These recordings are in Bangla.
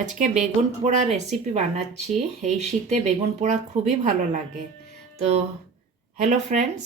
আজকে বেগুন পোড়া রেসিপি বানাচ্ছি। এই শীতে বেগুন পোড়া খুবই ভালো লাগে। তো হ্যালো ফ্রেন্ডস,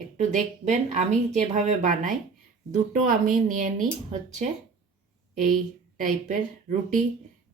একটু দেখবেন আমি যেভাবে বানাই। দুটো আমি নিয়ে নিই হচ্ছে এই টাইপের রুটি,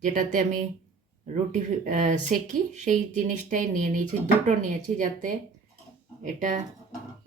যেটাতে আমি রুটি সেকি, সেই জিনিসটাই নিয়ে নিয়েছি। দুটো নিয়েছি যাতে এটা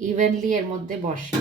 ইভেনলি এর মধ্যে বসে।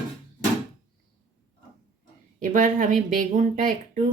এবার আমি বেগুনটা একটু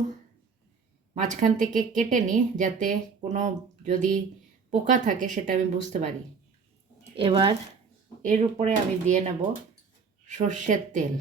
মাঝখান থেকে কেটে নিই যাতে কোনো যদি পোকা থাকে সেটা আমি বুঝতে পারি। এবার এর উপরে আমি দিয়ে নেব সর্ষের তেল।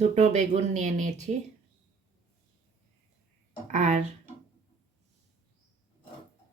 দুটো বেগুন নিয়ে নিয়েছি। আর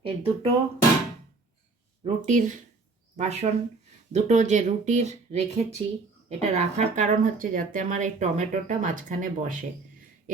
এই দুটো রুটির বাসন, দুটো যে রুটির রেখেছি, এটা রাখার কারণ হচ্ছে যাতে আমার এই টমেটোটা মাঝখানে বসে।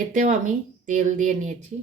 এতেও আমি তেল দিয়ে নিয়েছি।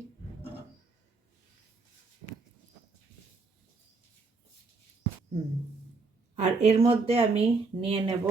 আর এর মধ্যে আমি নিয়ে নেব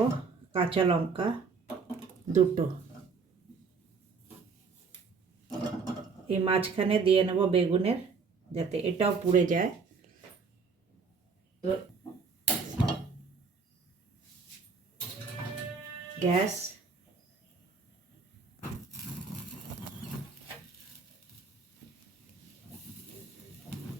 কাঁচা লঙ্কা দুটো। এই মাঝখানে দিয়ে নেব বেগুনের, যাতে এটাও পুড়ে যায়। তো গ্যাস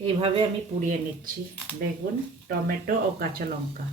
এইভাবে আমি পুড়িয়ে নিচ্ছি বেগুন, টমেটো ও কাঁচা লঙ্কা।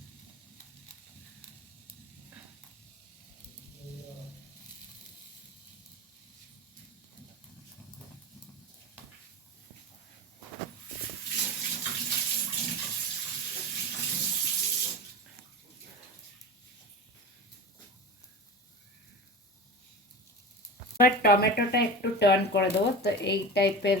এবার টমেটোটা একটু টার্ন করে দেবো। তো এই টাইপের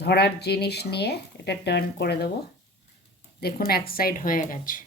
ধরার জিনিস নিয়ে এটা টার্ন করে দেবো। দেখুন এক সাইড হয়ে গেছে।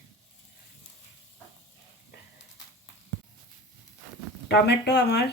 টমেটো আমার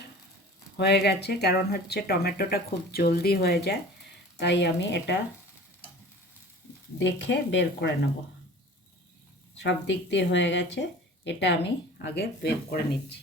হয়ে গেছে, কারণ হচ্ছে টমেটোটা খুব জলদি হয়ে যায়, তাই আমি এটা দেখে বের করে নেব। সব দিক দিয়ে হয়ে গেছে, এটা আমি আগে বের করে নিচ্ছি।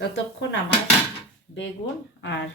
ততক্ষণ আমার বেগুন আর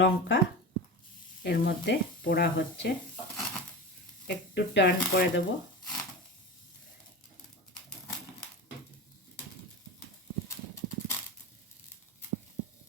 লঙ্কা এর মধ্যে পোড়া হচ্ছে। একটু টার্ন করে দেব।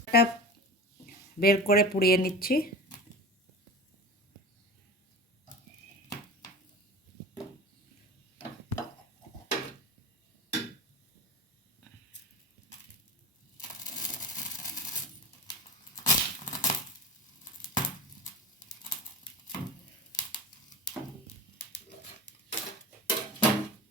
এটা বের করে পুড়িয়ে নিচ্ছি।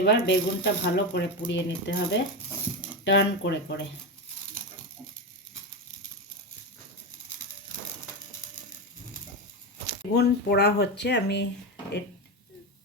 এবার বেগুনটা ভালো করে পুড়িয়ে নিতে হবে, টার্ন করে করে। বেগুন পোড়া হচ্ছে, আমি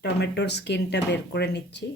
টমেটোর স্কিনটা বের করে নিচ্ছি।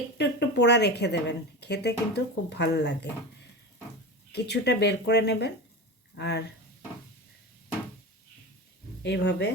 একটু একটু পোড়া রেখে দেবেন, খেতে কিন্তু খুব ভালো লাগে। কিছুটা বের করে নেবেন আর এইভাবে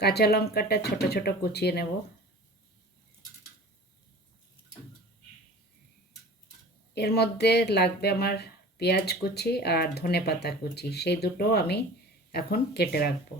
কাঁচা লঙ্কাটা ছোট ছোট কুচিয়ে নেব। এর মধ্যে লাগবে আমার পেঁয়াজ কুচি আর ধনেপাতা কুচি, সেই দুটো আমি এখন কেটে রাখবো।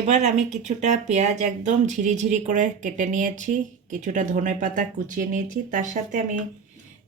এবার আমি কিছুটা পেঁয়াজ একদম ঝিরিঝিরি করে কেটে নিয়েছি, কিছুটা ধনেপাতা কুচিয়ে নিয়েছি, তার সাথে আমি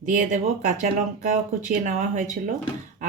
দিয়ে দেব কাঁচা লঙ্কাও কুচিয়ে নেওয়া হয়েছিল,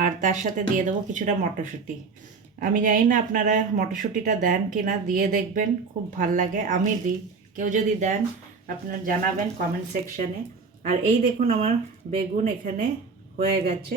আর তার সাথে দিয়ে দেবো কিছুটা মটরশুঁটি। আমি জানি না আপনারা মটরশুঁটিটা দেন কি না, দিয়ে দেখবেন, খুব ভাল লাগে, আমি দিই। কেউ যদি দেন আপনারা জানাবেন কমেন্ট সেকশানে। আর এই দেখুন আমার বেগুন এখানে হয়ে গেছে।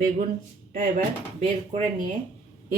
বেগুনটা এবার বের করে নিয়ে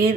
এর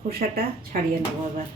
খোসাটা ছাড়িয়ে নেব। এবার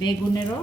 বেগুনেরও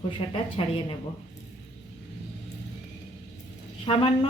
খোসাটা ছাড়িয়ে নেব। সামান্য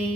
এই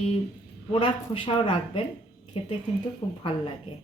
পোড়া খোসাও রাখবেন, খেতে কিন্তু খুব ভাল লাগে।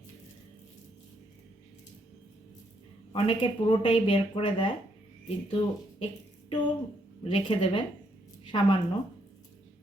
অনেকে পুরোটাই বের করে দেয়, কিন্তু একটু রেখে দেবেন সামান্য,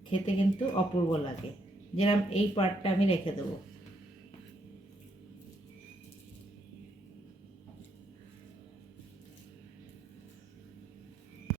খেতে কিন্তু অপূর্ব লাগে। যেরকম এই পার্টটা আমি রেখে দেবো।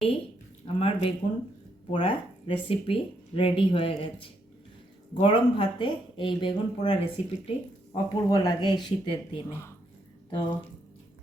এই আমার বেগুন পোড়া রেসিপি রেডি হয়ে গেছে। গরম ভাতে এই বেগুন পোড়া রেসিপিটি অপূর্ব লাগে এই শীতের দিনে। তো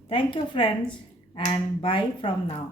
thank you friends, and bye from now.